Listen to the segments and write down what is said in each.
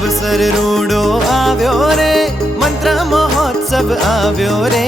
अवसर रूडो आव्यो रे, मंत्र महोत्सव आव्यो रे।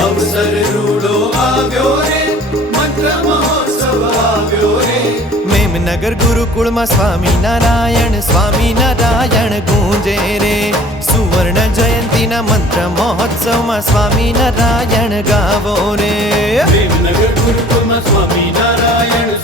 अवसर रूडो आव्यो रे, मंत्र महोत्सव आव्यो रे। मेमनगर गुरुकुल में स्वामी नारायण गूंजे रे। सुवर्ण जयंती ना मंत्र महोत्सव में स्वामी नारायण गावो रे। मेमनगर गुरुकुल में स्वामी नारायण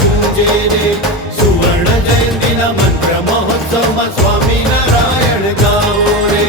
गूंजे रे। सुवर्ण जयंती ना मंत्र महोत्सव में स्वामी नारायण गावो रे।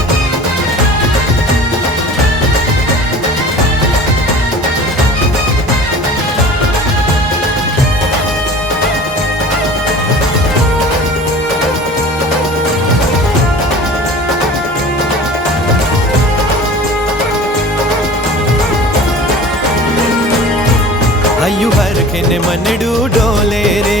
अयु हर खिन मनडू डोले रे,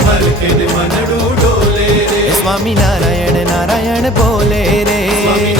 हर खिन मनडू डोले रे। स्वामी नारायण बोले रे, स्वामी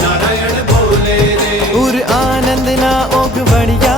नारायण बोले रे। उर आनंद ना ओग बढ़िया,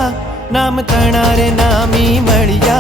नाम तणारे नामी मड़िया।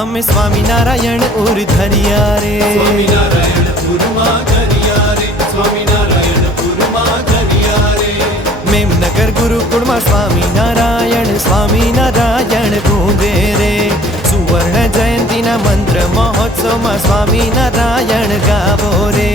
अमे स्वामी नारायण उर धरिया रे। स्वामी नारायण उरमा धरिया रे। स्वामी नारायण उरमा धरिया रे। मेमनगर गुरुकुल में स्वामी नारायण गूंजे रे। सुवर्ण जयंती ना मंत्र महोत्सव में स्वामी नारायण गावो रे।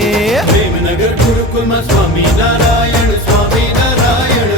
मेमनगर गुरुकुल में स्वामी नारायण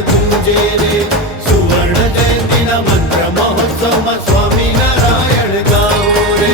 गूंजे रे। सुवर्ण जयंती ना मंत्र महोत्सव में स्वामी नारायण गावो रे।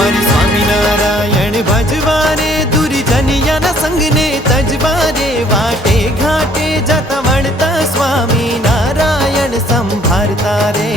मारी स्वामी नारायण भजवारे, दुर्जनिया न संग ने तजवारे। वाटे घाटे जाता वणता स्वामी नारायण संभारता रे।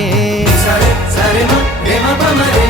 निसारे सारे म देवा पमरे,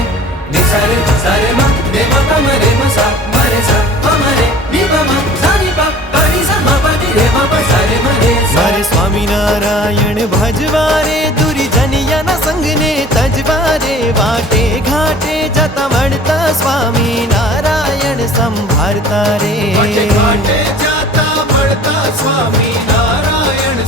निसारे सारे म देवा पमरे मसा मरे सा पमरे दीपम सानी पा परी सा म पति देवा प सारे मरे सा। मारे स्वामी नारायण भजवारे, दुर्जनिया न संग ने तजवारे। वाटे घाटे जाता वणता स्वामी नारायण संभारता रे। वाटे घाटे जाता वणता स्वामी नारायण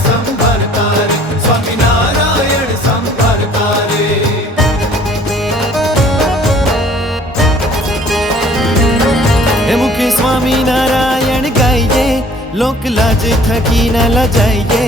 संभारता रे। स्वामी नारायण संभारता रे। ए मुखे स्वामी नारायण गाइए, लोक लाज थकी न लजाइए।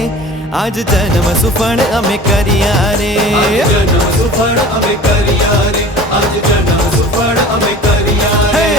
आज जन्म सुफल अमे करिया रे। आज जन्म सुफल अमे करिया रे। आज जन्म सुफल अमे करिया रे।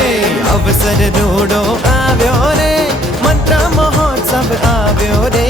अवसर रूडो आव्यो रे, मंत्र महोत्सव आव्यो रे।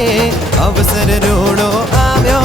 अवसर रूडो आव्यो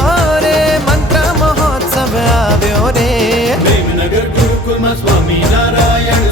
रे, मंत्र महोत्सव आव्यो रे। मेमनगर गुरुकुल में स्वामी नारायण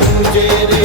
गूंजे रे।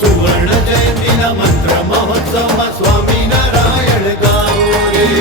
सुवर्ण जयंती ना मंत्र महोत्सव में स्वामी नारायण गावो रे।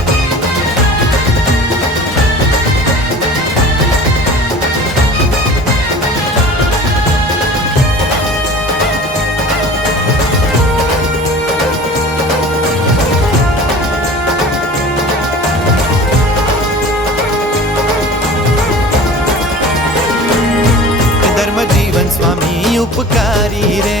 स्वामी उपकारी रे।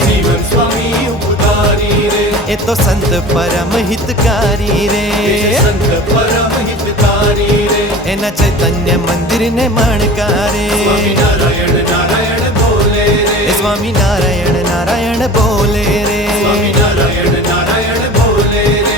जीवन स्वामी उपकारी रे। ए तो संत परम हितकारी रे। संत परम हितकारी रे। एना चैतन्य मंदिर ने मणकारे। स्वामी नारायण बोले रे। स्वामी नारायण बोले रे। स्वामी नारायण बोले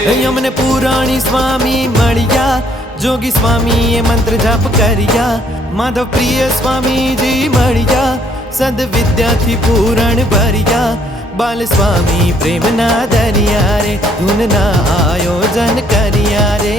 અમને પુરાણી સ્વામી મળ્યા, જોગી સ્વામીએ મંત્ર જાપ કર્યા, માધવ પ્રિય સ્વામીજી મળ્યા, સદવિદ્યાથી પૂરણ ભર્યા, બાલ સ્વામી પ્રેમના દરિયા રે, ધૂનના આયોજન કર્યા રે,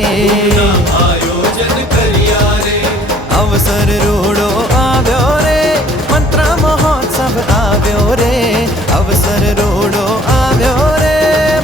આયોજન કર્યા રે. અવસર રોડો આવ્યો રે, મંત્ર મહોત્સવ આવ્યો રે, અવસર રોડો આવ્યો રે,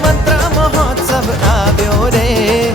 મંત્ર મહોત્સવ આવ્યો રે.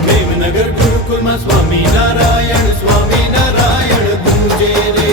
પ્રેમનગર ગુરુકુળમાં સ્વામિનારાયણ ગુંજે રે,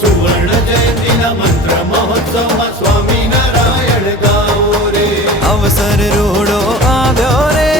સુવર્ણ જયંતિના મંત્ર મહોત્સવમાં સ્વામિનારાયણ ગાઓ રે. અવસર રોડો આવ્યો રે,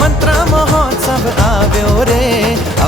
મંત્ર મહોત્સવ આવ્યો રે,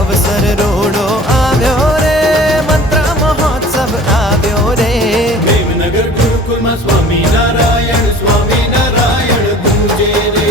અવસર રોડો આવ્યો રે, મંત્ર મહોત્સવ આવ્યો રે. પ્રેમનગર ગુરુકુળમાં સ્વામિનારાયણ ગુંજે રે,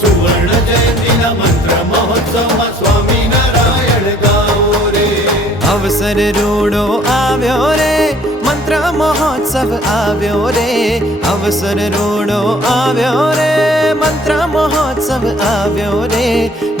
સુવર્ણ જયંતિના મંત્ર મહોત્સવમાં સ્વામિનારાયણ ગાઓ રે. અવસર રોડો આવ્યો રે, મંત્ર મહોત્સવ આવ્યો રે, અવસર રોડો આવ્યો રે, મંત્ર મહોત્સવ આવ્યો રે.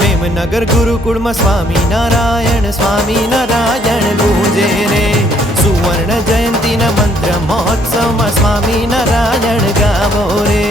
મેમનગર ગુરુકુળમાં સ્વામિનારાયણ ગુંજે રે, સુવર્ણ જયંતિના મંત્ર મહોત્સવમાં સ્વામિનારાયણ ગાવો રે.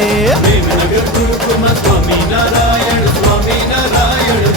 પ્રેમનગર ગુરુકુળમાં સ્વામિનારાયણ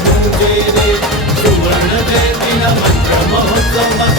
ગુંજે રે, સુવર્ણ જયંતિના મંત્ર મહોત્સવમાં